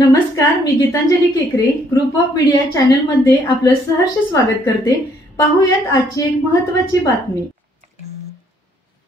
नमस्कार, मी गीतांजली केकरे group of media channel मध्ये आपलं सहर्ष स्वागत करते। पाहूयात आजची एक महत्त्वाची बातमी।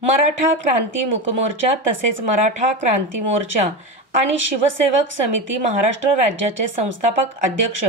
मराठा क्रांती मूक मोर्चा तसेच मराठा क्रांती मोर्चा आणि शिवसेवक समिती महाराष्ट्र राज्याचे संस्थापक अध्यक्ष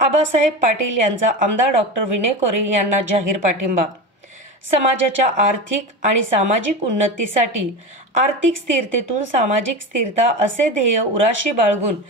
आबासाहेब पाटील यांचा आमदार डॉक्टर विनय कोरे यांना जाहीर पाठिंबा। समाजाच्या आर्थिक आणि सामाजिक उन्नतीसाठी आर्थिक स्थिरतेतून सामाजिक स्थिरता असे ध्येय उराशी बाळगून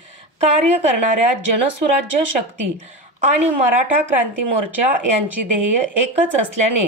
कार्य करणाऱ्या जनसुराज्य शक्ती आणि मराठा क्रांती मोर्चा यांची ध्येय एकच असल्याने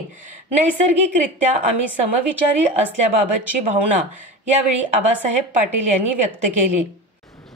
नैसर्गिकरित्या आम्ही समविचारी असल्याबाबतची भावना यावेळी आबासाहेब पाटील यांनी व्यक्त केली।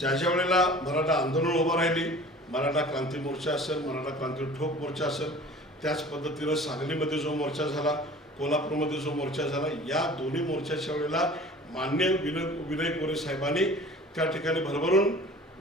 ज्या वेळेला मराठा आंदोलन उभं राहिली, मराठा क्रांती मोर्चा असेल, मराठा क्रांती ठोक मोर्चा असेल, त्याच पद्धतीने सांगलीमध्ये जो मोर्चा झाला, कोल्हापूरमध्ये जो मोर्चा झाला, या दोन्ही मोर्चाच्या वेळेला माननीय विनय कोरे साहेबांनी त्या ठिकाणी भरभरून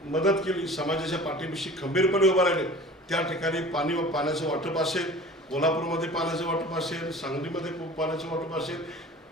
मदत केली। समाजाच्या पाठीशी खंबीरपणे उभा राहिले। त्या ठिकाणी पाण्याचं वाटप असेल, कोल्हापूरमध्ये पाण्याचं वाटप असेल, सांगलीमध्ये पाण्याचं वाटप असेल,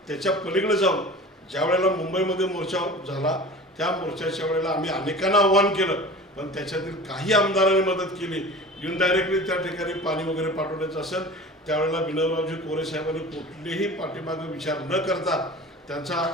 त्याच्या पलीकडे जाऊन ज्या वेळेला मुंबईमध्ये मोर्चा झाला त्या मोर्चाच्या वेळेला आम्ही अनेकांना आव्हान केलं, पण त्याच्यातील काही आमदारांनी मदत केली। इनडायरेक्टली त्या ठिकाणी पाणी वगैरे पाठवण्याचं असेल त्यावेळेला विनोदरावजी कोरे साहेबांनी कुठलेही पाठीमागे विचार न करता त्यांचा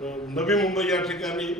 नवी मुंबई या ठिकाणी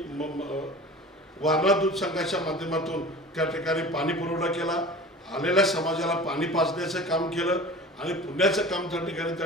वारणा दूध संघाच्या माध्यमातून त्या ठिकाणी पाणी पुरवठा केला, आलेल्या समाजाला पाणी पाजण्याचं काम केलं आणि पुण्याचं काम त्या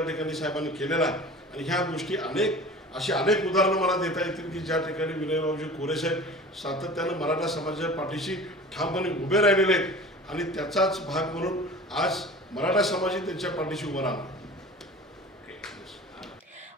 ठिकाणी साहेबांनी केलेलं आहे। आणि ह्या गोष्टी अनेक उदाहरणं मला देता येतील की ज्या ठिकाणी विनयरावजी कोरे साहेब सातत्यानं मराठा समाजाच्या पाठीशी ठामपणे उभे राहिलेले आहेत आणि त्याचाच भाग म्हणून आज मराठा समाज त्यांच्या पाठीशी उभा राहणार।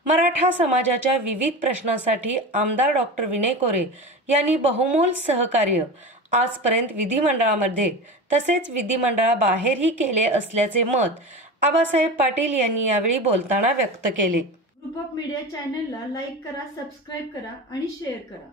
मराठा समाजाच्या विविध प्रश्नांसाठी आमदार डॉक्टर विनय कोरे यांनी बहुमोल सहकार्य आजपर्यंत विधिमंडळामध्ये तसेच विधिमंडळाबाहेरही केले असल्याचे मत आबासाहेब पाटील यांनी यावेळी बोलताना व्यक्त केले। ग्रुप ऑफ मीडिया चॅनलला लाईक करा, सबस्क्राइब करा आणि शेअर करा।